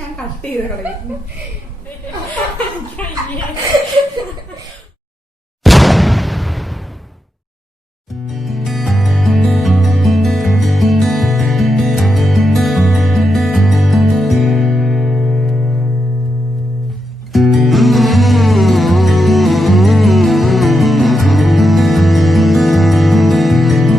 ഞാൻ കട്ട് ചെയ്ത് കളയും.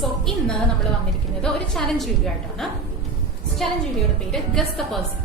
സോ ഇന്ന് നമ്മൾ വന്നിരിക്കുന്നത് ഒരു ചലഞ്ച് വീഡിയോ ആയിട്ടാണ്. ചലഞ്ച് വീഡിയോയുടെ പേര് ഗസ് ദ പേഴ്സൺ.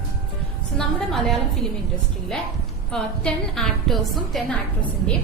സോ നമ്മുടെ മലയാളം ഫിലിം ഇൻഡസ്ട്രിയിലെ 10 ആക്ടേഴ്സും 10 ആക്ട്രസിന്റെയും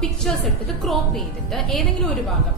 പിക്ചേഴ്സ് എടുത്തിട്ട് ക്രോപ്പ് ചെയ്തിട്ട് ഏതെങ്കിലും ഒരു ഭാഗം,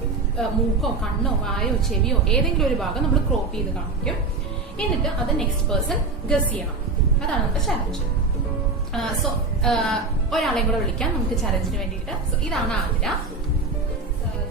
മൂക്കോ കണ്ണോ വായോ ചെവിയോ ഏതെങ്കിലും ഒരു ഭാഗം നമ്മൾ ക്രോപ്പ് ചെയ്ത് കാണിക്കും. എന്നിട്ട് അത് നെക്സ്റ്റ് പേഴ്സൺ ഗസ് ചെയ്യണം. അതാണ് നമ്മുടെ ചലഞ്ച്. സോ ഒരാളെയും കൂടെ വിളിക്കാം നമുക്ക് ചലഞ്ചിന് വേണ്ടിയിട്ട്. സോ ഇതാണ് ആതിര.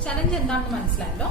ചലഞ്ച് എന്താണെന്ന് മനസ്സിലായല്ലോ.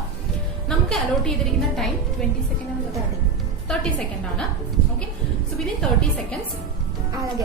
നമുക്ക് അലോട്ട് ചെയ്തിരിക്കുന്ന ടൈം 20 സെക്കൻഡ് 30 സെക്കൻഡ് ആണ്. ഓക്കെ, സോ വിതിൻ 30 സെക്കൻഡ്സ്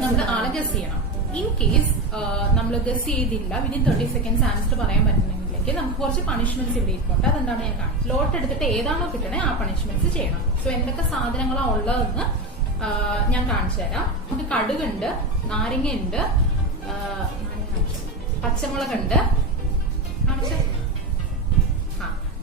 നമ്മൾ ആളെ ഗസ് ചെയ്യണം. ഇൻ കേസ് നമ്മൾ ഗസ് ചെയ്തില്ല, വിതിൻ 30 സെക്കൻഡ്സ് ആൻസർ പറയാൻ പറ്റുന്നില്ലെങ്കിൽ നമുക്ക് കുറച്ച് പണിഷ്മെന്റ്സ് ഇവിടെ ഇരിപ്പുണ്ട്. അതെന്താണ് ഞാൻ കാണിച്ചു. ലോട്ട് എടുത്തിട്ട് ഏതാണോ കിട്ടണേ ആ പണിഷ്മെന്റ്സ് ചെയ്യണം. സോ എന്തൊക്കെ സാധനങ്ങളാണ് ഉള്ളതെന്ന് ഞാൻ കാണിച്ചു തരാം. നമുക്ക് കടുകുണ്ട്, നാരങ്ങയുണ്ട്, പച്ചമുളകുണ്ട്,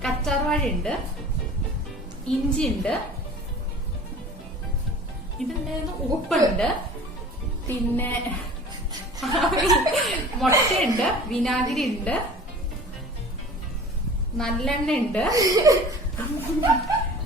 കറ്റാർവാഴയുണ്ട്, ഇഞ്ചിയുണ്ട്, ഇതുണ്ടായിരുന്നു, ഉപ്പുണ്ട്, പിന്നെ മുട്ടയുണ്ട്, വിനാഗിരി ഉണ്ട്, നല്ലെണ്ണ ഉണ്ട്.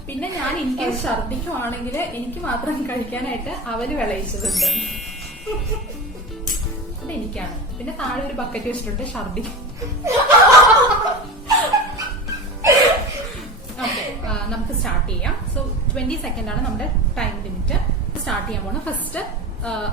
പിന്നെ ഞാൻ എനിക്ക് ഛർദിക്കുവാണെങ്കിൽ എനിക്ക് മാത്രം കഴിക്കാനായിട്ട് അവല് വിളയിച്ചതുണ്ട്. അതെനിക്കാണ്. പിന്നെ താഴെ ഒരു ബക്കറ്റ് വെച്ചിട്ടുണ്ട് ഛർദി. ഓക്കെ, നമുക്ക് സ്റ്റാർട്ട് ചെയ്യാം. സോ 20 സെക്കൻഡ് ആണ് നമ്മുടെ ടൈം ലിമിറ്റ്. സ്റ്റാർട്ട് ചെയ്യാൻ പോണ ഫസ്റ്റ്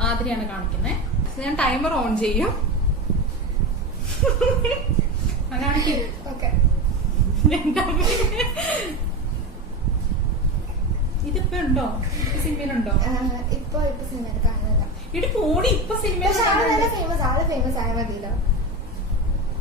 ആതിരയാണ് കാണിക്കുന്നത്. സോ ഞാൻ ടൈമർ ഓൺ ചെയ്യും. കാണിക്കും. ഇതിപ്പോ ഉണ്ടോ? സിനിമയിലുണ്ടോ? ഇപ്പൊ സിനിമയിൽ കാണുന്നില്ല. ഇത് പോടി. ഇപ്പൊ സിനിമയിൽ ഫേമസ് ആയ മതിയല്ലോ.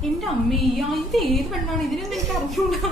എന്റെ അമ്മേ, ഇത് ഏത് പെണ്ണാണ്? ഇതിനൊന്നും എനിക്ക് അറിഞ്ഞൂടാ.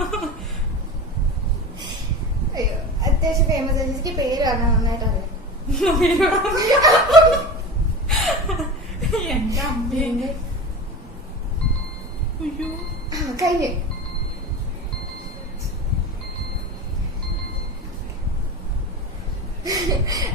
അയ്യോ, അത്യാവശ്യം ഫേമസ് ആയി. എനിക്ക് പേര് കാണാൻ നന്നായിട്ട് അറിയാം. എന്റെ അമ്മേ, അയ്യോ കഴിഞ്ഞു.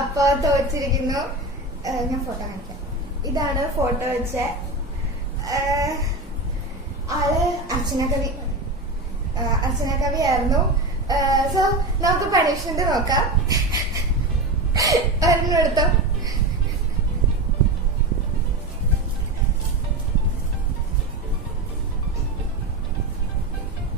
അപ്പൊ തോച്ചിരിക്കുന്നു. ഞാൻ ഫോട്ടോ കാണിക്കാം. ഇതാണ് ഫോട്ടോ വെച്ച ആള് അർച്ചന കവി ആയിരുന്നു. സോ നമുക്ക് പണിഷ്മെന്റ് നോക്കാം. ഒരെണ്ണെടുത്തോ.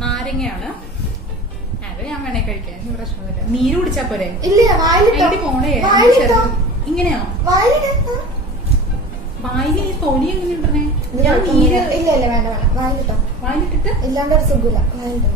നാരങ്ങയാണ്. അത് ഞാൻ വേണേ കഴിക്കാൻ, പ്രശ്നമില്ല. നീര് കുടിച്ചാ പോരെ? ഇല്ല, പോണേ. ഇങ്ങനെയാ വായില് ഈ തൊലി എങ്ങനെ ഉണ്ടേ? ഞാൻ നീര് ഇല്ല വേണ്ട വായിലിട്ടോ. വായിലിട്ടിട്ട് ഇല്ലാണ്ട് ഒരു സുഖമില്ല. വായിലിട്ടോ.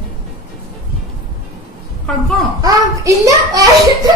കുഴപ്പമാണോ? ആ ഇല്ല, വായിലിട്ടോ.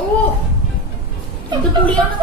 ഓ, ഇത് പുളിയാണ്.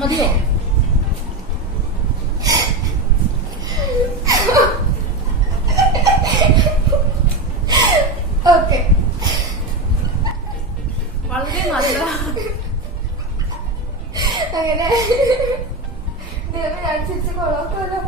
മതിയോ? ഓക്കെ, വളരെ നല്ല. അങ്ങനെ അനുസരിച്ച് കൊള്ളാമല്ലോ.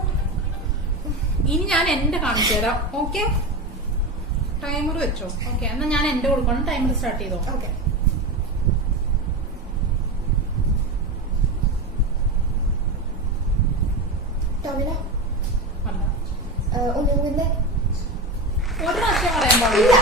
ഇനി ഞാൻ എന്റെ കാണിച്ചു തരാം. ഓക്കെ, ടൈമർ വെച്ചോ. ഓക്കെ, എന്നാ ഞാൻ എന്റെ കൊടുക്കണം. ടൈമർ സ്റ്റാർട്ട് ചെയ്തോ. ഓക്കെ, അല്ല, ഉണ്ണിമുഖന്റെ ഒരു പ്രാവശ്യം പറയാൻ പാടില്ല.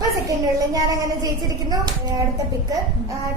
30 സെക്കൻഡുള്ളിൽ ഞാൻ അങ്ങനെ ജയിച്ചിരിക്കുന്നു. അടുത്ത pick.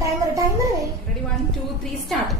Timer ready, 1 2 3 start.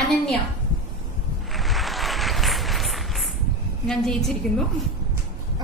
Ananya, ഞാൻ ജയിച്ചിരിക്കുന്നു.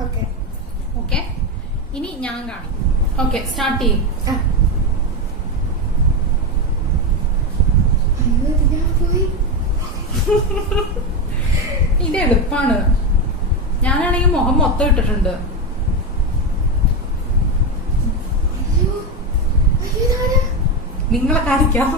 ഓക്കെ ഓക്കെ, ഇനി ഞാൻ കാണിക്കും. ഓക്കെ, സ്റ്റാർട്ട് ചെയ്യും. ഇത് എളുപ്പാണ്. ഞാനാണെങ്കിൽ മുഖം മൊത്തം ഇട്ടിട്ടുണ്ട്. നിങ്ങളെ കാണിക്കാം,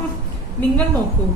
നിങ്ങൾ നോക്കൂ.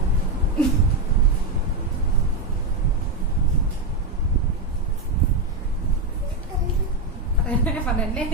അതല്ലേ.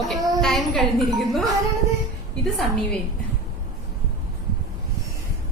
ഓക്കെ, ടൈം കഴിഞ്ഞിരിക്കുന്നു. ആരാണത്? ഇത് സണ്ണി വെയിൻ.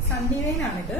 സണ്ണി വെയിൻ ആണിത്.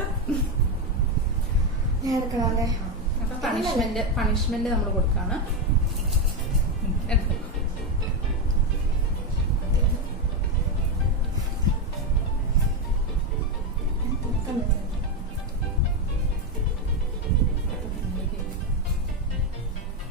ഞാൻ എടുക്കണോ അല്ലേ? അപ്പൊ പണിഷ്മെന്റ് നമ്മൾ കൊടുക്കാണ്. എടുത്തോ.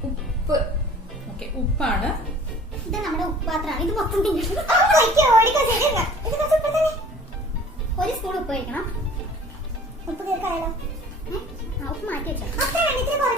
ഉപ്പ്. ഓക്കെ, ഉപ്പാണ്. ഇത് നമ്മുടെ ഉപ്പാത്രാണ്. ഇത് മൊത്തം തിന്നിട്ടുണ്ട്. ഒരു സ്പൂൺ ഉപ്പ് കഴിക്കണം. ഉപ്പ് കയറിക്കായാലോ? ഉപ്പ് മാറ്റി വെച്ചോ. ഇത്രയും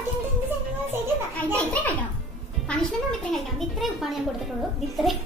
കഴിക്കണം. പണിഷ്മെന്റ് നമ്മൾ ഇത്രയും കഴിക്കണം. ഇത്രയും ഉപ്പാണ് ഞാൻ കൊടുത്തിട്ടുള്ളൂ. ഇത്രയും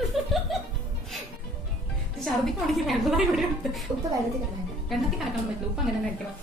ഛർദിക്കാണെങ്കിൽ വെള്ളമായി ഇവിടെ ഉണ്ട്. ഉപ്പ് വെള്ളത്തിൽ കളയണ്ട. വെള്ളത്തിൽ കലക്കാൻ പറ്റില്ല. ഉപ്പ് അങ്ങനെ കഴിക്കണം.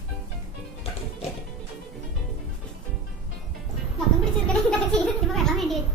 മൊത്തം പിടിച്ചെടുക്കണേ. ഇതൊക്കെ ചെയ്ത് കഴിയുമ്പോൾ വെള്ളം വേണ്ടി വരും.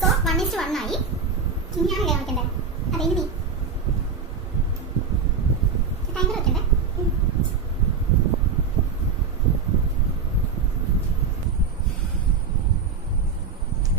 സോ 1:1 ആയി. ഇനി ഞാനല്ലേ വെക്കണ്ടേ? അതെ, ഇനി നീ ടൈമർ വെക്കണ്ടേ?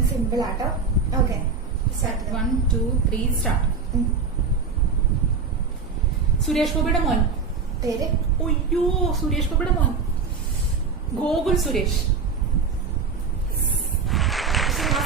സിമ്പിൾ ആട്ടോ. Okay, 1, 2, 3 start. സുരേഷ് ഗോപിയുടെ മോൻ. പേര്? ഒയ്യോ, സുരേഷ് ഗോപിയുടെ മോൻ ഗോകുൽ സുരേഷ്.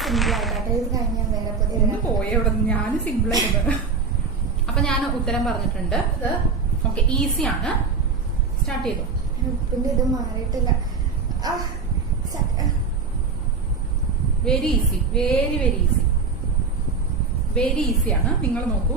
സിമ്പിൾ ആയിട്ടോ. ഇത് കഴിഞ്ഞാൽ വേറെ ഒന്ന് പോയ ഇവിടെ ഞാൻ സിമ്പിൾ ആയിരുന്നു. അപ്പൊ ഞാൻ ഉത്തരം പറഞ്ഞിട്ടുണ്ട്. ഇത് ഓക്കെ, ഈസി ആണ്. സ്റ്റാർട്ട് ചെയ്തു. ഉപ്പിന്റെ ഇത് മാറിയിട്ടില്ല. Very easy, very very easy, very easy ആണ്. നിങ്ങൾ നോക്കൂ.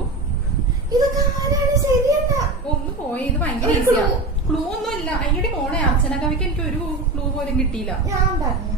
ഇതൊക്കെ ആരാണ്? ശരിയല്ല. ഒന്ന് പോയി. ഇത് ഭയങ്കര ഈസിയാണ്. ക്ലൂ ഒന്നും ഇല്ല. അയ്യടി പോണേ. അർച്ചന കവിക്ക് എനിക്ക് ഒരു ക്ലൂ പോലും കിട്ടിയില്ല. ഞാൻ പറഞ്ഞു.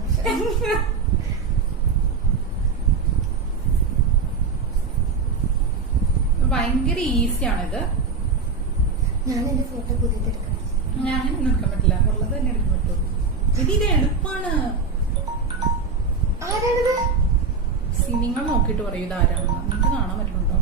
ഭയങ്കര ഈസിയാണിത്. ഞാൻ എന്റെ ഫോട്ടോ പുതിയതെടുക്കണം. ഞാൻ അങ്ങനെ ഒന്നും എടുക്കാൻ പറ്റില്ല. ഉള്ളത് തന്നെ എടുക്കാൻ പറ്റുള്ളൂ. ഇത് എളുപ്പമാണ്. ആരാണിത്? നിങ്ങൾ നോക്കിയിട്ട് പറയൂ ഇത് ആരാണെന്ന്. നിങ്ങൾക്ക് കാണാൻ പറ്റുന്നുണ്ടോ?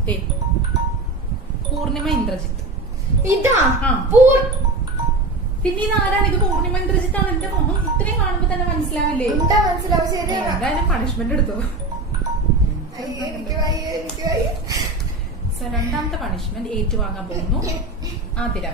പൂർണിമ ഇന്ദ്രജിത്ത്. ഇതാ ആ. പിന്നെ ഇത് ആരാണ്? ഇത് പൂർണിമ ഇന്ദ്രജിത്ത് ആണ്. എന്റെ മോഹം ഇത്രയും കാണുമ്പോ തന്നെ മനസ്സിലാവില്ലേ? എന്താ മനസ്സിലാവും? ശരിയാണ്. എന്തായാലും പണിഷ്മെന്റ് എടുത്തോ. എനിക്ക് വയ്യ. രണ്ടാമത്തെ പണിഷ്മെന്റ് ഏറ്റുവാങ്ങാൻ പോകുന്നു ആതിര.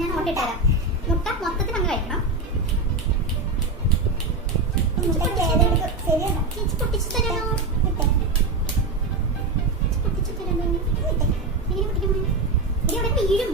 ഞാൻ ഓട്ടിട്ടരാം. മുട്ട മൊത്തത്തിൽ അങ്ങ് കഴിക്കണം. ചേച്ചി പൊട്ടിച്ചു തരാനോ? പൊട്ടിച്ചു തരാനോ? എങ്ങനെ പൊട്ടിക്കണം? ഇനി അവിടെ വീഴും.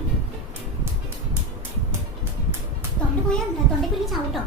തൊണ്ട പോയാ തൊണ്ടക്കുരുങ്ങി ചാവട്ടോ.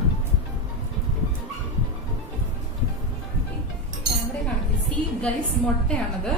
ക്യാമറ കാണിക്കും. സി ഗൈസ്, മുട്ടയാണത്.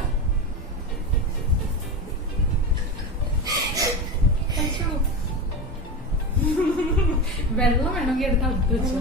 വെള്ളം വേണമെങ്കിൽ എടുത്ത് അടുത്ത് വെച്ചു.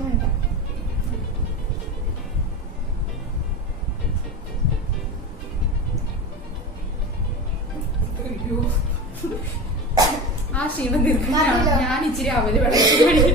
ആ ക്ഷീണം തീർക്കാൻ ഞാൻ ഇച്ചിരി അവല് വെള്ളത്തിൽ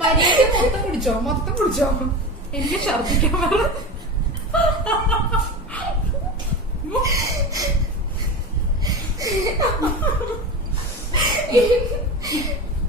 മര്യാദ മൊത്തം കുടിച്ചോ. എനിക്ക് ഛർദിക്കാൻ പറഞ്ഞു.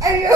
അയ്യോ,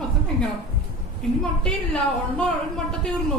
മൊത്തം ഭയങ്കരം. ഇനി മുട്ടയില്ല. ഉള്ള മുട്ട തീർന്നു.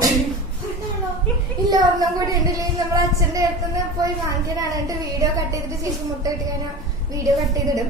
ഇല്ല, ഒന്നും കൂടി ഉണ്ടല്ലേ. നമ്മുടെ അച്ഛന്റെ അടുത്തുനിന്ന് പോയി വാങ്ങിക്കാനാണ്. എന്നിട്ട് വീഡിയോ കട്ട് ചെയ്തിട്ട് ശേഷം മുട്ട കിട്ടി കഴിഞ്ഞാൽ വീഡിയോ കട്ട് ചെയ്തിടും.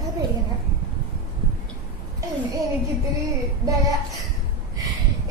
അത് പേടിക്കണ്ട. എനിക്ക് ഇത്തിരി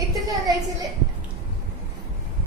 ഇത്തിരി ഞാൻ കഴിച്ചില്ലേ.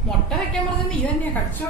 മുട്ട വെക്കാൻ പറഞ്ഞത് നീ തന്നെയാ. കഴിച്ചോ.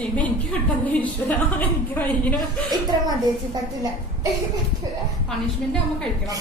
എനിക്ക് കിട്ടല്ലേ ഈശ്വര. എനിക്ക് വയ്യ. ഇത്ര മതി വെച്ച് പറ്റില്ല. പണിഷ്മെന്റ് ആവുമ്പോ കഴിക്കണം.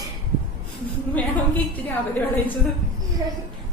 വേണമെങ്കിൽ ഇത്തിരി അവര് വിളയിച്ചത്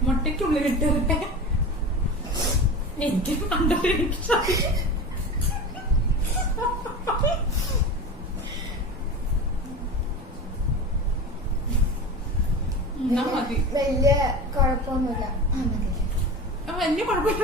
മുട്ടയ്ക്കുള്ളിൽ ഇട്ടിട്ടെ. എനിക്ക് കണ്ടിട്ട് എനിക്ക് എന്നാ മതി. വലിയ കുഴപ്പമൊന്നുമില്ല. മതി. വലിയ കുഴപ്പമില്ല.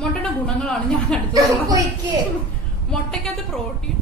മുട്ടയുടെ ഗുണങ്ങളാണ് ഞാൻ അടുത്തത്. മുട്ടക്കകത്ത് പ്രോട്ടീൻ.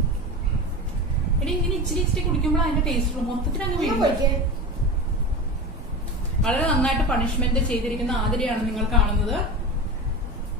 എടി ഇങ്ങനെ ഇച്ചിരി ഇച്ചിരി കുടിക്കുമ്പോൾ അതിന്റെ ടേസ്റ്റ് മൊത്തത്തിൽ അങ്ങ് വീഴും. വളരെ നന്നായിട്ട് പണിഷ്മെന്റ് ചെയ്തിരിക്കുന്ന ആതിരയാണ് നിങ്ങൾ കാണുന്നത്.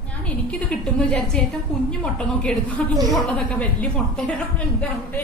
ഞാൻ എനിക്കിത് കിട്ടുമെന്ന് വിചാരിച്ച ഏറ്റവും കുഞ്ഞു മുട്ട നോക്കി എടുക്കുകയാണെങ്കിൽ ഉള്ളതൊക്കെ വലിയ മുട്ടയാണ്. എന്റെ അവിടെ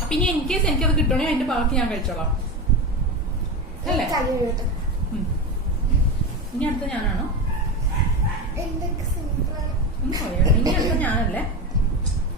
അപ്പൊ ഇനി ഇൻ കേസ് എനിക്കത് കിട്ടണമെങ്കിൽ അതിന്റെ ബാക്കി ഞാൻ കഴിച്ചോളാം അല്ലേ? ഇനി അടുത്ത ഞാനാണോ? ഇനി അടുത്ത ഞാനല്ലേ?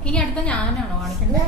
ഇനി അടുത്ത ഞാനാണോ കാണിക്കണ്ടേ?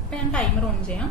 അപ്പൊ ഞാൻ ടൈമർ ഓൺ ചെയ്യാം.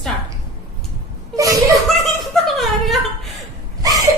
സ്റ്റാർട്ട്.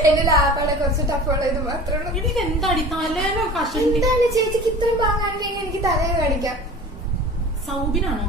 എന്റെ ലാഭങ്ങളെ കുറച്ച് ടഫുള്ള ഇത് മാത്രമേ. ഇത് എന്താടി തലേനോ കഷണ്ടി? എന്താണ് ചേച്ചിക്ക് ഇത്രയും പാങ്ങാണെങ്കിൽ എനിക്ക് തലയിൽ കാണിക്കാം. സൗബിനാണോ?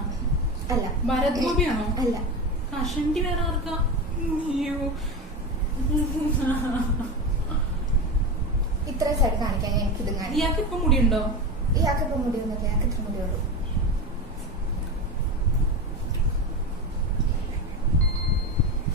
അല്ല. ഭരത് ഗോപിയാണോ? അല്ല. കഷണ്ടി വേറെ ആർക്കാ? ഇത്ര സൈഡ് കാണിക്കാൻ എനിക്കിത്. ഇയാൾക്ക് ഇപ്പൊ മുടിയുണ്ടോ? ഇയാൾക്ക് ഇപ്പൊ മുടിയൊന്നുമില്ല. ഇയാൾക്ക് ഇത്ര മുടിയുള്ളൂ.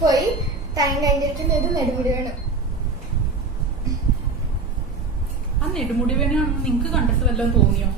പോയി ടൈം കഴിഞ്ഞിരിക്കുന്നത് നെടുമുടി വേണം. ആ നെടുമുടി വേണമാണെന്ന് നിങ്ങക്ക് കണ്ടിട്ട് വല്ലതും തോന്നിയോ?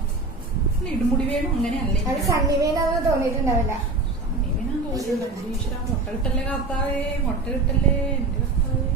നെടുമുടി വേണം അങ്ങനെയല്ലേ? അത് സണ്ണി വേണമെന്ന് തോന്നിയിട്ടുണ്ടാവില്ല. സണ്ണി വേണം തോന്നിയില്ല. മുട്ട കിട്ടല്ലേ കർത്താവേ, മുട്ട കിട്ടല്ലേ എന്റെ കർത്താവേ.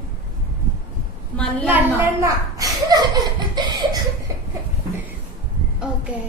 നല്ലെണ്ണ. ഓക്കെ.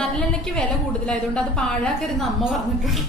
നല്ലെണ്ണയ്ക്ക് വില കൂടുതലായതുകൊണ്ട് അത് പാഴാക്കരുന്ന് അമ്മ പറഞ്ഞിട്ടുണ്ട്.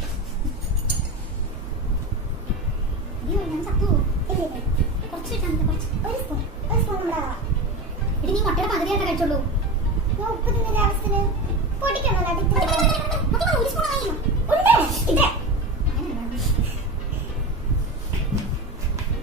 നീ മുട്ടയുടെ പകുതിയായിട്ട് കഴിച്ചോളൂ. ഉപ്പ് തിന്നതിന്റെ ആവശ്യത്തിന് പൊടിക്കണോ? ഒരു സ്പൂൺ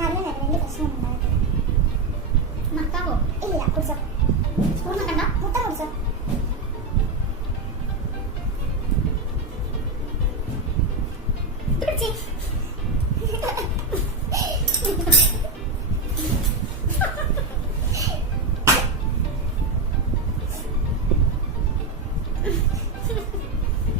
നല്ല വലിയ പ്രശ്നമൊന്നും മക്കാവോ? ഇല്ല, കുടിച്ചോ. സ്പൂൺ കണ്ട മുട്ട കുടിച്ചോ.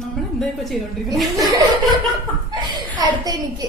നമ്മളെന്താ ഇപ്പൊ ചെയ്തോണ്ടിരിക്കുന്നത്? അടുത്ത എനിക്ക്.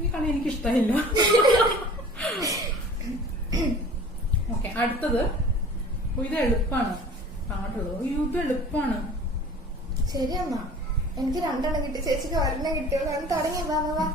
ഈ കളി എനിക്കിഷ്ടമില്ല. ഓക്കെ, അടുത്തത്. ഇത് എളുപ്പാണ്. പാടുള്ളൂ. ഇത് എളുപ്പാണ്. ശരി എന്നാ എനിക്ക് 2 എണ്ണം കിട്ടി. ചേച്ചിക്ക് 1 എണ്ണം കിട്ടിയുള്ളൂ. തുടങ്ങി. വാ.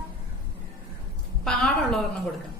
പാടുള്ള ഒരെണ്ണം കൊടുക്കാം.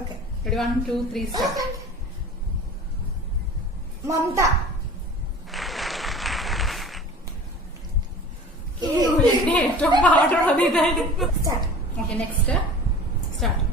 ഓക്കെ. 1 2 3 സ്റ്റാർട്ട്. മമത. എന്റെ ഏറ്റവും പാടുള്ളത് ഇതായിരുന്നു. സ്റ്റാർട്ട്. Okay, next start.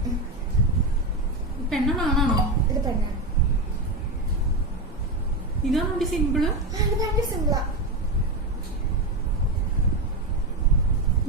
പെണ്ണാണോ? ഇത് പെണ്ണാണ്. ഇതാണോ സിമ്പിള്? ഇത് ഭയങ്കര സിമ്പിളാ.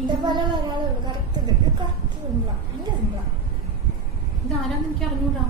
ഇതേപോലെ ഒരാളുള്ളൂ. കറക്റ്റ് സിമ്പിളാ. ഭയങ്കര സിമ്പിളാ. ഇതാരാന്ന് എനിക്ക് അറിഞ്ഞൂടാ.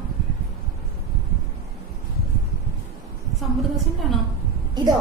സമൃദ്ധസിന്റെ ആണോ? ഇതോ?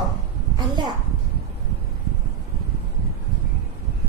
അല്ല.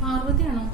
പാർവതിയാണോ?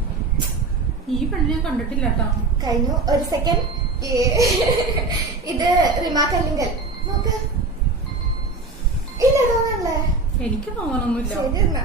ഈ പെണ്ണ് ഞാൻ കണ്ടിട്ടില്ല കേട്ടോ. കഴിഞ്ഞു. 1 സെക്കൻഡ്. ഇത് റിമാ കല്ലിങ്കൽ. നോക്ക്. ഇല്ല, തോന്നല്ലേ? എനിക്ക് തോന്നണമൊന്നുമില്ല. ശരി എന്നാ.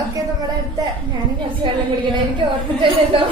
ഓക്കെ, നമ്മുടെ അടുത്ത. ഞാനും കുറച്ച് വെള്ളം കുടിക്കണം. എനിക്ക് ഓർമ്മിച്ചല്ലോ.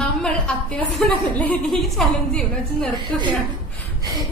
നമ്മൾ അത്യാവശ്യം ഈ ചലഞ്ച് ഇവിടെ വെച്ച് നിർത്തുകയാണ്.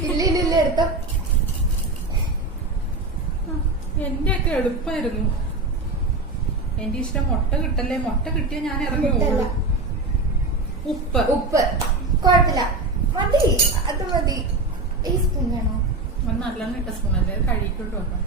ഇല്ല എടുത്ത. എന്റെയൊക്കെ എളുപ്പമായിരുന്നു. എന്റെ ഇഷ്ടം മുട്ട കിട്ടല്ലേ. മുട്ട കിട്ടിയ ഞാൻ ഇറങ്ങി. ഉപ്പ് കുഴപ്പമില്ല. മതി, അത് മതി. ഈ സ്പൂൺ വേണോ? നല്ലോണം ഇട്ട സ്പൂൺ അല്ലേ? കഴുകിക്കൊണ്ട് വന്നു.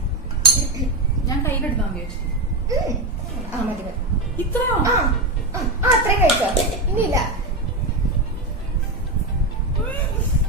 ഞാൻ കയ്യിലെടുത്താൽ മതി. മതി. ഇത്രയോ? അത്രയും കഴിച്ചോ? ഇനിയില്ല.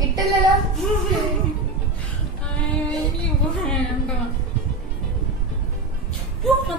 ഇട്ടില്ലല്ലോ.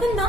അതെന്താ?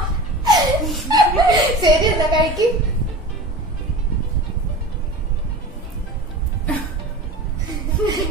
ശരി എന്താ കഴിക്ക്.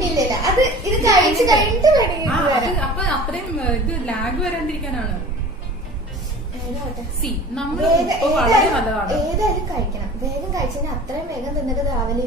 ഇല്ല അത് ഇത് കഴിച്ച് കഴിഞ്ഞിട്ട് വേണമെങ്കിൽ അപ്പൊ അത്രയും ഇത് ലാഗ് വരാണ്ടിരിക്കാനാണ്. സി നമ്മൾ വളരെ നല്ലതാണ്. ഏതായാലും കഴിക്കണം. വേഗം കഴിച്ചാൽ അത്രയും വേഗം തിന്നിട്ട് രാവിലെ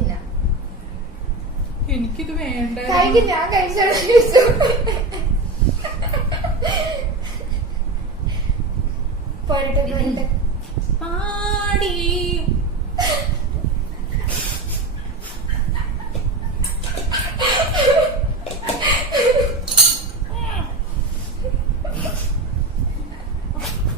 എനിക്കിത് വേണ്ട. കഴിക്കും. ഞാൻ കഴിച്ചാൽ പോരട്ടെ പാടി.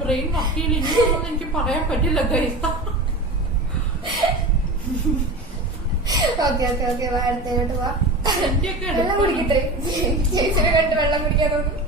ബ്രെയിൻ വക്കിയില്ല. എനിക്ക് പറയാൻ പറ്റില്ല ഗൈസ്. ഓക്കെ അടുത്തോട്ട് പോവാ. എന്റെയൊക്കെ വെള്ളം കുടിക്കട്ടെ. ചേച്ചിനെ കണ്ട് വെള്ളം കുടിക്കാൻ തോന്നുന്നു.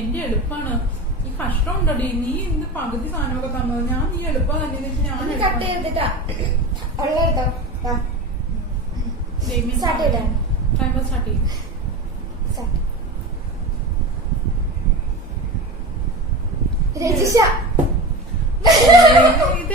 എന്റെ എളുപ്പാണ്. ഈ കഷ്ടം ഉണ്ടോടി. നീ ഇന്ന് പകുതി സാധനമൊക്കെ തന്നത്. ഞാൻ നീ എളുപ്പം തന്നെ ഞാൻ കട്ട് ചെയ്തിട്ടാ വെള്ളം എടുത്തോ. സ്റ്റാർട്ട് ചെയ്തേ. ടൈമർ സ്റ്റാർട്ട് ചെയ്യും. രജിഷ ഇത്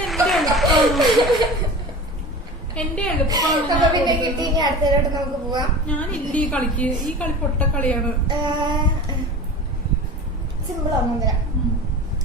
എന്റെ എളുപ്പമാണ്. അപ്പൊ പിന്നെ കിട്ടി. ഇനി അടുത്തതിലോട്ട് നമുക്ക് പോവാം. ഞാനില്ല ഈ കളിക്ക്. ഈ കളി പൊട്ടക്കളിയാണ്. സിമ്പിൾ ഒന്നും തരാം.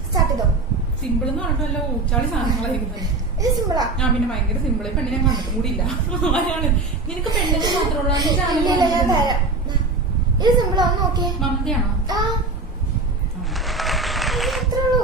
സ്റ്റാർട്ട് ചെയ്തോ. സിമ്പിൾ എന്ന് പറഞ്ഞല്ലോ ഊച്ചാളി സാധനങ്ങളായിരുന്നു. ഇത് സിമ്പിളാ. ഞാൻ പിന്നെ ഭയങ്കര സിമ്പിൾ. പെണ്ണിനെ ഞാൻ കണ്ടിട്ട് കൂടിയില്ല. ആരാണ് നിനക്ക് പെണ്ണിന് മാത്രമുള്ള ഞാൻ തരാം. ഇത് സിമ്പിളാ. ഒന്ന് നോക്കിയേ. മമതയാണോ? അത്രേ ഉള്ളൂ.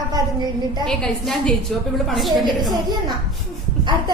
അപ്പൊ അതും കഴിഞ്ഞിട്ട് ഞാൻ ജയിച്ചു. അപ്പൊ ഇവിടെ പണിഷ്മെന്റ് എടുക്കണം. ശരി എന്നാ അടുത്ത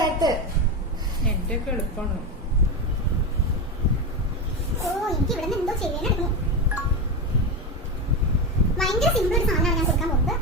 എന്റെ ഒക്കെ എളുപ്പമാണ്. എനിക്ക് ഇവിടെ നിന്ന് എന്തോ ചെയ്യാനെടുക്കണം. ഭയങ്കര സിമ്പിൾ ഒരു സാധനമാണ് ഞാൻ കൊടുക്കാൻ പോകുന്നത്.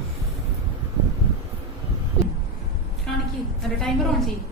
കാണിക്ക്. അല്ല ടൈമർ ഓൺ ചെയ്യും.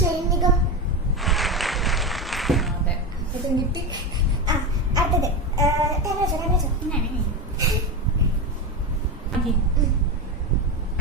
ഷൈനികം. അതെ അതും കിട്ടി. അടുത്തത്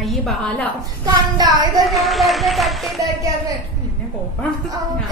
അയ്യേ ബാല കണ്ട. ഇത് ഞാൻ വെറുതെ കട്ട് ചെയ്താക്കിയാന്ന്. പിന്നെ കോപ്പാണ്.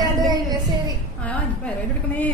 അത് കഴിഞ്ഞു. ശരി. എടുക്കണേ.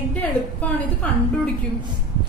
എന്റെ എളുപ്പാണ്. ഇത് കണ്ടുപിടിക്കും.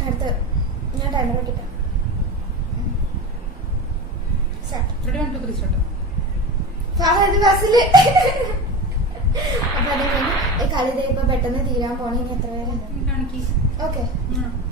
അടുത്ത് ഞാൻ ടൈമർ കിട്ടാം. ഇവിടെ കണ്ടു തിരിച്ചോട്ടെ. ഫഹദ് ബസ്സില്. അപ്പൊ അത് കഴിഞ്ഞ് കളി ഇപ്പൊ പെട്ടെന്ന് തീരാൻ പോണേ. ഇനി എത്ര പേരുണ്ട്? കാണിക്ക്. Okay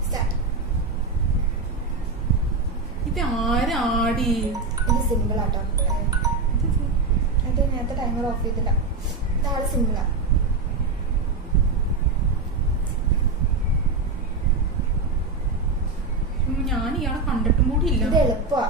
start. ഇത് ആരാടി? ഇത് സിമ്പിൾ ആട്ടോ. അത് നേരത്തെ ടൈമർ ഓഫ് ചെയ്തില്ല. ഇതാള് സിമ്പിളാ. ഞാൻ ഇയാളെ കണ്ടിട്ടും കൂടി ഇല്ല. ഇത് എളുപ്പമാ.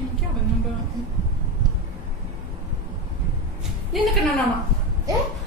എനിക്ക് അറിഞ്ഞൂടാ. നിനക്ക് എന്നാണോ?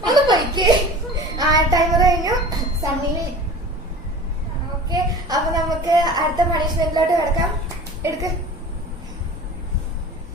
ഒന്ന് പോയിക്കേ. ടൈമർ കഴിഞ്ഞു. സണ്ണിന് ഓക്കെ. അപ്പൊ നമുക്ക് അടുത്ത പണിഷ്മെന്റിലോട്ട് കിടക്കാം. എടുക്ക്.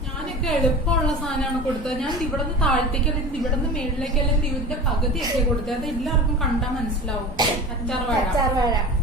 ഞാനൊക്കെ എളുപ്പമുള്ള സാധനമാണ് കൊടുത്തത്. ഞാൻ ഇവിടെ നിന്ന് താഴത്തേക്ക് അല്ലെങ്കിൽ ഇവിടെ നിന്ന് മേളിലേക്ക് അല്ലെങ്കിൽ ഇതിന്റെ പകുതിയൊക്കെ കൊടുത്തത്. അത് എല്ലാവർക്കും കണ്ടാൽ മനസ്സിലാവും. കറ്റാർവാഴയാണ്.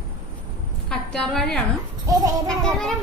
കറ്റാർവാഴ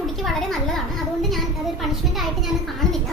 മുടിക്ക് വളരെ നല്ലതാണ്. അതുകൊണ്ട് ഞാൻ അതൊരു പണിഷ്മെന്റ് ആയിട്ട് ഞാൻ കാണുന്നില്ല.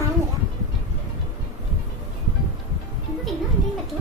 പിന്നെ എന്തെങ്കിലും പറ്റുമോ?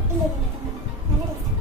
നല്ല ടേസ്റ്റ്.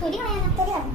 തൊലി കളയാനോ? തൊലി കളയാം.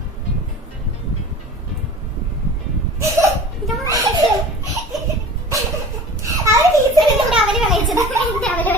അവര് വിളയിച്ചത് എന്റെ അവര് വിളയിച്ചത് എന്റെ അവര്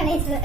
വിളയിച്ചത്.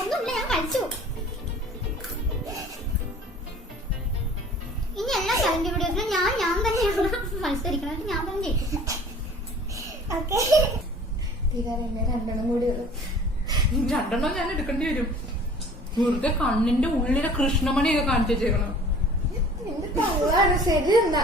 ഒന്നുമില്ല, ഞാൻ കഴിച്ചു. ഞാൻ തന്നെയാണ് മത്സരിക്കണം. ഞാൻ തന്നെ ഓക്കെ. തീരാറെന്നെ രണ്ടെണ്ണം കൂടി ഉള്ളു. രണ്ടെണ്ണം ഞാൻ എടുക്കേണ്ടി വരും. വെറുതെ കണ്ണിന്റെ ഉള്ളിലെ കൃഷ്ണമണിയൊക്കെ കാണിച്ചു വെച്ചേക്കണം. നിന്റെ തള്ളാണ്. ശരി എന്നാ.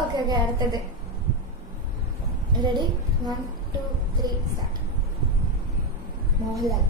ഓക്കെ ഓക്കെ, അടുത്തത്. റെഡി? 1 2 3 സ്റ്റാർട്ട്. മോഹൻലാൽ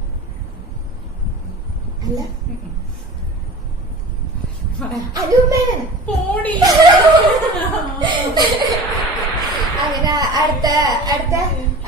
അല്ല, അനൂപേനൻ. പോടി. അങ്ങനെ അടുത്ത അടുത്ത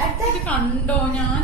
അടുത്ത ഇത് കണ്ടോ? ഞാൻ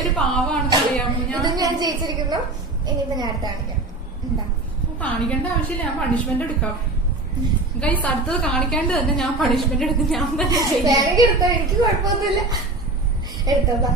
ഒരു പാവാണെന്ന് അറിയാമോ? ഇതും ഞാൻ ജയിച്ചിരിക്കുന്നു. ഇനിയിപ്പോ ഞാൻ അടുത്ത കാണിക്കാം. എന്താ കാണിക്കേണ്ട ആവശ്യമില്ല, ഞാൻ പണിഷ്മെന്റ് എടുക്കാം. ഗൈസ്, അടുത്തത് കാണിക്കാണ്ട് തന്നെ ഞാൻ പണിഷ്മെന്റ് എടുത്ത് ഞാൻ തന്നെ ചെയ്യും. വേണമെങ്കിൽ എടുത്തോ, എനിക്ക് കുഴപ്പമൊന്നുമില്ല. എടുത്തോളാ.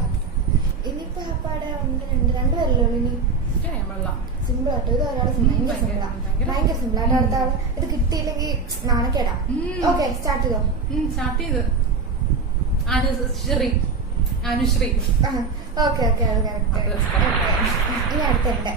ഇനിയിപ്പോ ആ പാടെ 1 2 പേരല്ലോ ഇനി. വെള്ളം സിമ്പിൾ ആട്ടോ. ഇത് ഒരാളെ ഭയങ്കര സിമ്പിളാ. ഭയങ്കര സിമ്പിളാണ്. അടുത്ത ആള് ഇത് കിട്ടിയില്ലെങ്കിൽ നാണക്കേടാ. ഓക്കെ, സ്റ്റാർട്ട് ചെയ്തോ. സ്റ്റാർട്ട് ചെയ്ത് അനുശ്രീ. ഓക്കെ ഓക്കെ, അത് കറക്റ്റ്. ഇനി അടുത്തുണ്ട്.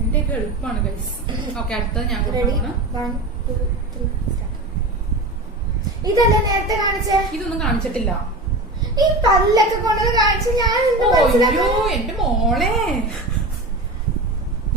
എന്റെ ഒക്കെ എളുപ്പമാണ് ഗൈസ്. ഓക്കെ, അടുത്തത് ഞാൻ റെഡി? 1 2 3 സ്റ്റാർട്ട്. ഇതല്ലേ നേരത്തെ കാണിച്ചേ? ഇതൊന്നും കാണിച്ചിട്ടില്ല. ഈ പല്ലൊക്കെ കൊണ്ടത് കാണിച്ചു. ഞാൻ അയ്യോ എന്റെ മോളെ,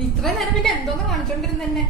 ഇത്ര നേരം പിന്നെ എന്തോന്ന് കാണിച്ചോണ്ടിരുന്നെ.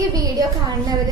ഈ വീഡിയോ കാണുന്നവര്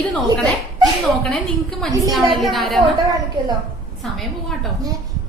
ഇത് നോക്കണേ, ഇത് നോക്കണേ. നിങ്ങക്ക് മനസ്സിലാവില്ല ഇതാരാ. ഫോട്ടോ കാണിക്കല്ലോ. സമയം പോവാട്ടോ.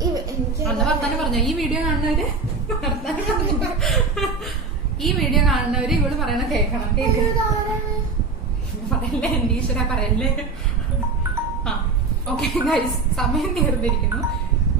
എനിക്ക് അന്ന് വർത്താനം പറഞ്ഞ ഈ വീഡിയോ കാണുന്നവര് ഈ വീഡിയോ കാണുന്നവര് ഇവള് പറയണ കേക്കണം. പറയല്ലേ എന്റെ ഈശ്വര, പറയല്ലേ. ആ ഓക്കെ ഗൈസ്, സമയം തീർന്നിരിക്കുന്നു.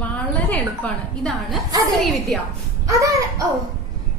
വളരെ എളുപ്പമാണ്. ഇതാണ് ശ്രീവിദ്യ. അതാണ്. ഓ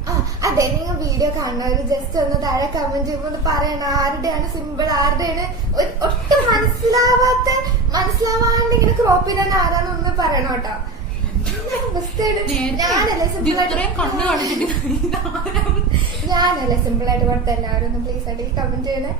ആ അതെ, നിങ്ങൾ വീഡിയോ കാണുന്നവര് ജസ്റ്റ് ഒന്ന് താഴെ കമന്റ് ചെയ്യുമ്പോ ഒന്ന് പറയണം ആരുടെയാണ് സിമ്പിൾ, ആരുടെയാണ് ഒട്ടും മനസ്സിലാവാണ്ട് ഇങ്ങനെ ക്രോപ്പ് ചെയ്താൽ ആരാന്നൊന്ന് പറയണം കേട്ടോ. ഞാനല്ലേ സിമ്പിൾ ആയിട്ട് കൊടുത്ത എല്ലാവരും ഒന്ന് പ്ലീസ് ആയിട്ട് കമന്റ് ചെയ്യണേ.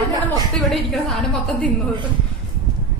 ഞാനാണ് മൊത്തം ഇവിടെ ഇരിക്കുന്ന സാധനം മൊത്തം തിന്നത്.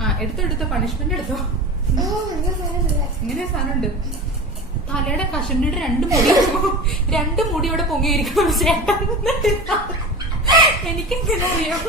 ആ എടുത്തെടുത്ത പണിഷ്മെന്റ് എടുത്തോ. ഇങ്ങനെ സാധനം ഉണ്ട്. തലയുടെ കഷണ്ടിയുടെ 2 മുടി ഇവിടെ പൊങ്ങിയിരിക്കുന്നു ചേട്ടൻ. എനിക്കെങ്ങനെ അറിയാം?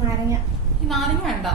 നാരങ്ങ. ഈ നാരങ്ങ വേണ്ട.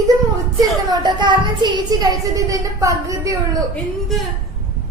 ഇത് മുറിച്ചെടുക്കണം കേട്ടോ, കാരണം ചേച്ചി കഴിച്ചത് ഇതിന്റെ പകുതി ഉള്ളൂ. എന്ത്?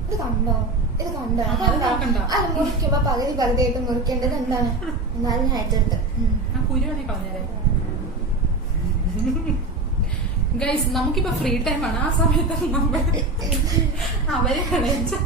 ഇത് കണ്ടോ? ഇത് കണ്ടോ? നോക്കണ്ട. അത് മുറിക്കുമ്പോ പകുതിയായിട്ട് മുറിക്കേണ്ടത് എന്താണ്? എന്നാലും ഞാൻ ഏറ്റെടുത്ത് ആ കുരുവാണെ കളഞ്ഞേരെ. ഗൈസ്, നമുക്കിപ്പോ ഫ്രീ ടൈം ആണ്. ആ സമയത്ത് നമ്മൾ അവരെ കഴിച്ചു.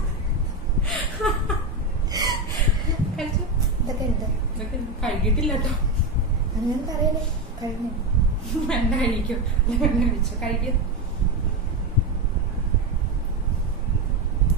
ഇതൊക്കെ ഉണ്ട്. ഇതൊക്കെ കഴുകിയിട്ടില്ല കേട്ടോ. അങ്ങനെ പറയണേ. കഴിഞ്ഞു. വേണ്ട, കഴിക്കും. കഴിച്ചു കഴിക്കും.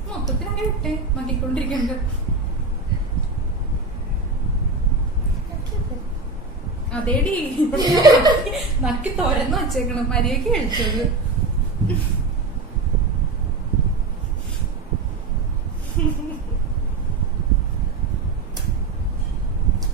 മൊത്തത്തിൽ അങ്ങനെ വിട്ടേ നോക്കിക്കൊണ്ടിരിക്കുന്നത്. അതേടി നക്കി തുരന്ന് വെച്ചേക്കണം. മര്യാദക്ക് കഴിച്ചത്.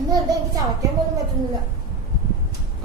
വെറുതെ എനിക്ക് ചവയ്ക്കാൻ പോലും പറ്റുന്നില്ല.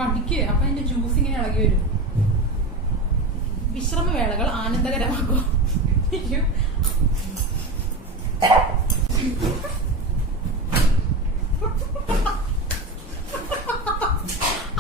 കടിക്ക്. അപ്പൊ അതിന്റെ ജ്യൂസ് ഇങ്ങനെ ഇളകി വരും. വിശ്രമവേളകൾ ആനന്ദകരമാകും.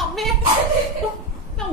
അമ്മേ,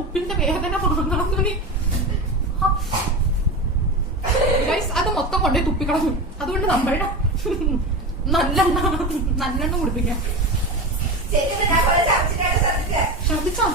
ഉപ്പിന്റെ വേദന വാങ്ങണം തോന്നി. അത് മൊത്തം കൊണ്ടേ തുപ്പിക്കളഞ്ഞു. അതുകൊണ്ട് നമ്മളുടെ നല്ലെണ്ണ കുടിപ്പിക്കാം. ഛർദിച്ചോ?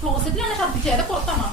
ക്ലോസറ്റിലാണ് ഛർദിച്ചത്. ഏതാ പുറത്താണോ?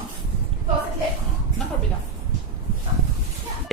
എന്നാ കുഴപ്പമില്ല.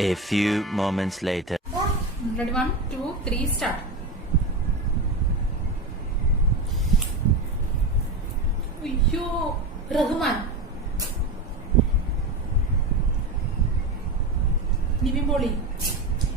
A few moments later. Ready? 1 2 3 start. അയ്യോ, റഹ്മാൻ. നിവിൻ പോളി.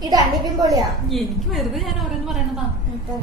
ഇതാ നിവിൻ പോളിയാ. എനിക്ക് വെറുതെ ഞാൻ ഓരോന്ന് പറയണതാ.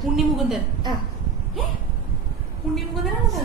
ഉണ്ണിമുകുന്ദൻ. ഉണ്ണിമുകുന്ദനാണത്.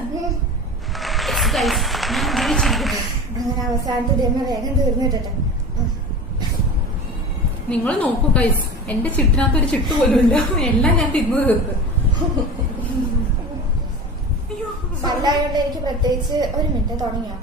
ഞാൻ വിളിച്ചിരിക്കുന്നു. അങ്ങനെ അവസാനത്തെ ഇതേമ വേഗം തീർന്നിട്ടെ. നിങ്ങൾ നോക്കൂ ഗൈസ്, എന്റെ ചിട്ടിനകത്ത് ഒരു ചിട്ട് പോലും ഇല്ല. എല്ലാം ഞാൻ തിന്നു തീർത്ത്. അയ്യോ പല്ലായോണ്ട് എനിക്ക് പ്രത്യേകിച്ച് ഒരു മിനിറ്റ് തുടങ്ങിയോ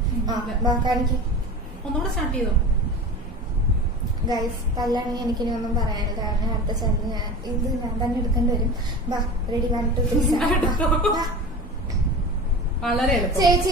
ബാക്കാണെങ്കിൽ ഒന്നുകൂടെ സ്റ്റാർട്ട് ചെയ്തോ. ഗൈസ് പല്ലാണെങ്കിൽ എനിക്കിനി ഒന്നും പറയാനില്ല. കാരണം അടുത്ത ചാനൽ ഞാൻ തന്നെ എടുക്കേണ്ടി വരും. ബാ റെഡി 1 2 3 വളരെ എളുപ്പം. ചേച്ചി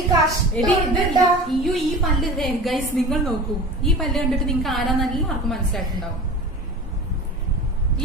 അയ്യോ ഈ പല്ല് ഗൈസ് നിങ്ങൾ നോക്കൂ. ഈ പല്ല് കണ്ടിട്ട് നിങ്ങൾക്ക് ആരാന്ന് എല്ലാവർക്കും മനസ്സിലായിട്ടുണ്ടാവും.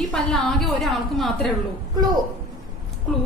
ഈ പല്ല് ആകെ ഒരാൾക്ക് മാത്രമേ ഉള്ളൂ. ക്ലൂ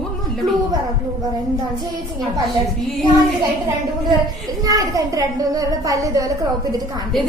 ഒന്നുമില്ല. ക്ലൂ പറ എന്താണ് ചേച്ചി ഇങ്ങനെ പല്ല്? ഞാനിത് കഴിഞ്ഞിട്ട് 2-3 പേരുടെ പല്ല് ഇതുപോലെ ക്രോപ്പ് ചെയ്തിട്ട് കാണിക്കും.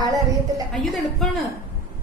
ആളറിയത്തില്ല. അയ്യോ ഇത് എളുപ്പമാണ്.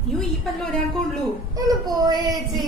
അയ്യോ ഈ പല്ല് ഒരാൾക്കേ ഉള്ളൂ. ഒന്ന് പോയേ ചേച്ചി,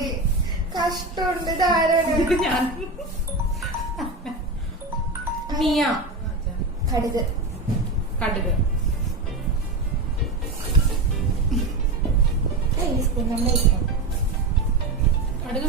കഷ്ടമുണ്ട്. ഇതാരാണ്? ഞാൻ മിയ. കടുക്. കടുക്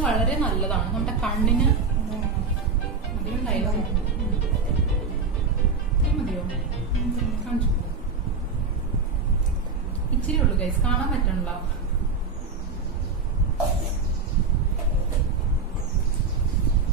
വളരെ നല്ലതാണ് നമ്മുടെ കണ്ണിന്. മതിയോ? ഇച്ചിരി ഉള്ളു ഗൈസ്, കാണാൻ പറ്റണല്ലോ.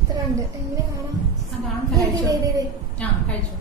ഇത്ര ഉണ്ട്. എങ്ങനെ കാണാം? അതാണ് കഴിച്ചു.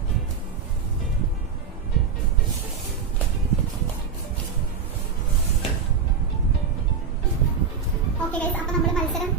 ഓക്കെ ഗൈസ്, അപ്പൊ നമ്മുടെ മത്സരം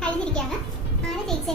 കഴിഞ്ഞിരിക്കുകയാണ്. ആരെ ജയിച്ചേ?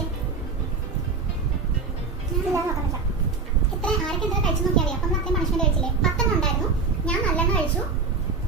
ആരൊക്കെ എന്താ കഴിച്ചു നോക്കിയാൽ അറിയാം. അപ്പൊ നമ്മൾ അത്രയും പണിഷ്മെന്റ് കഴിച്ചില്ലേ? 10 ഉണ്ടായിരുന്നു. ഞാൻ നല്ലെണ്ണ കഴിച്ചു,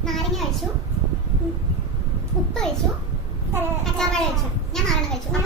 നാരങ്ങ കഴിച്ചു, ഉപ്പ് കഴിച്ചു, കച്ചാർവാഴ കഴിച്ചു. ഞാൻ 4 കഴിച്ചു. 6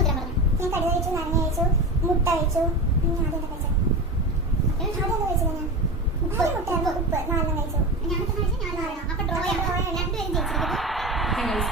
ഉത്തരം പറഞ്ഞു. ഞാൻ കടുക് കഴിച്ചു, നാരങ്ങ കഴിച്ചു, മുട്ട കഴിച്ചു.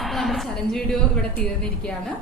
അപ്പൊ നമ്മുടെ ചലഞ്ച് വീഡിയോ ഇവിടെ തീർന്നിരിക്കുകയാണ്.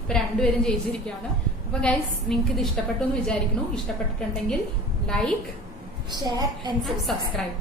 ഇപ്പൊ 2 പേരും ജയിച്ചിരിക്കുകയാണ്. അപ്പൊ ഗൈസ് നിങ്ങൾക്ക് ഇത് ഇഷ്ടപ്പെട്ടു എന്ന് വിചാരിക്കുന്നു. ഇഷ്ടപ്പെട്ടിട്ടുണ്ടെങ്കിൽ ലൈക്ക്, ഷെയർ ആൻഡ് സബ്സ്ക്രൈബ്.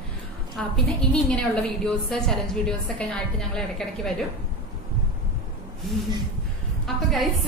പിന്നെ ഇനി ഇങ്ങനെയുള്ള വീഡിയോസ്, ചലഞ്ച് വീഡിയോസ് ഒക്കെ ആയിട്ട് ഞങ്ങൾ ഇടയ്ക്കിടയ്ക്ക് വരും. അപ്പൊ ഗൈസ്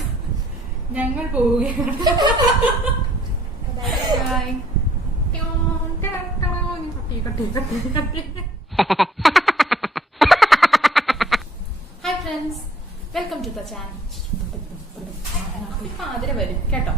ഞങ്ങൾ പോവുകയാണ്. Hi friends, welcome to the channel. ഇപ്പൊ ആതിര വരും കേട്ടോ.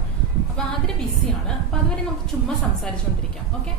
അപ്പൊ ആതിര ബിസിയാണ്. അപ്പൊ അതുവരെ നമുക്ക് ചുമ്മാ സംസാരിച്ചുകൊണ്ടിരിക്കാം. ഓക്കെ.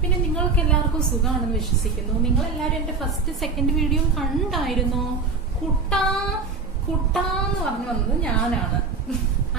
പിന്നെ നിങ്ങൾക്ക് എല്ലാവർക്കും സുഖമാണെന്ന് വിശ്വസിക്കുന്നു. നിങ്ങൾ എല്ലാവരും എന്റെ ഫസ്റ്റ് സെക്കൻഡ് വീഡിയോ കണ്ടായിരുന്നു. കുട്ടാന്ന് പറഞ്ഞു വന്നത് ഞാനാണ്,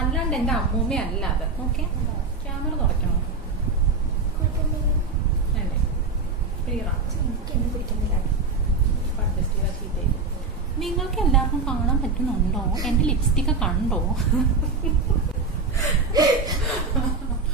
അല്ലാണ്ട് എന്റെ അമ്മൂമ്മ അല്ലാതെ. ഓക്കെ. ക്യാമറ തുറക്കണോ? വേണ്ടേ? നിങ്ങൾക്ക് എല്ലാവർക്കും കാണാൻ പറ്റുന്നുണ്ടോ? എന്റെ ലിപ്സ്റ്റിക് കണ്ടോ?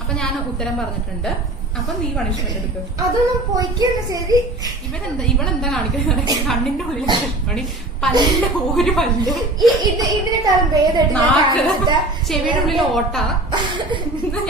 അപ്പൊ ഞാൻ ഉത്തരം പറഞ്ഞിട്ടുണ്ട്. അപ്പൊ നീ പണിഷ്മെന്റ് എടുക്കും. അതൊന്നും പോയിക്കുന്നു. ശരി, ഇവളെന്താ കാണിക്കുന്നത്? കണ്ണിന്റെ ഉള്ളിൽ പണി, പല്ലിന്റെ ഒരു പല്ല്, ഇതിനെക്കാളും നാക്ക്, ചെവിയുടെ ഉള്ളിൽ ഓട്ട.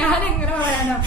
ഞാൻ എങ്ങനെ പറയാനോ?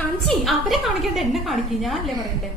കാണിച്ചി അവരെ കാണിക്കട്ടെ, എന്നെ കാണിക്കും. ഞാനല്ലേ പറയണ്ടേ?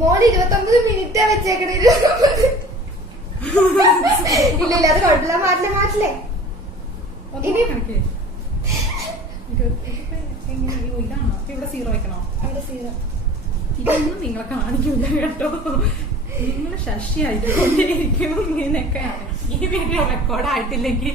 മോള് 29 മിനിറ്റാ വെച്ചേക്കണേ. ഇല്ല അത് കുഴപ്പമില്ല. മാറ്റില്ലേ ഇനി ഇതാണോ? ഇവിടെ 0 വെക്കണോ? അവിടെ 0. ഇതൊന്നും നിങ്ങളെ കാണിക്കൂല കേട്ടോ. നിങ്ങൾ ശശിയായിരിക്കും. ഇങ്ങനെയൊക്കെയാണ്. ഈ വീഡിയോ റെക്കോർഡ് ആയിട്ടില്ലെങ്കിൽ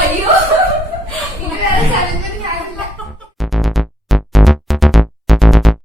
അയ്യോ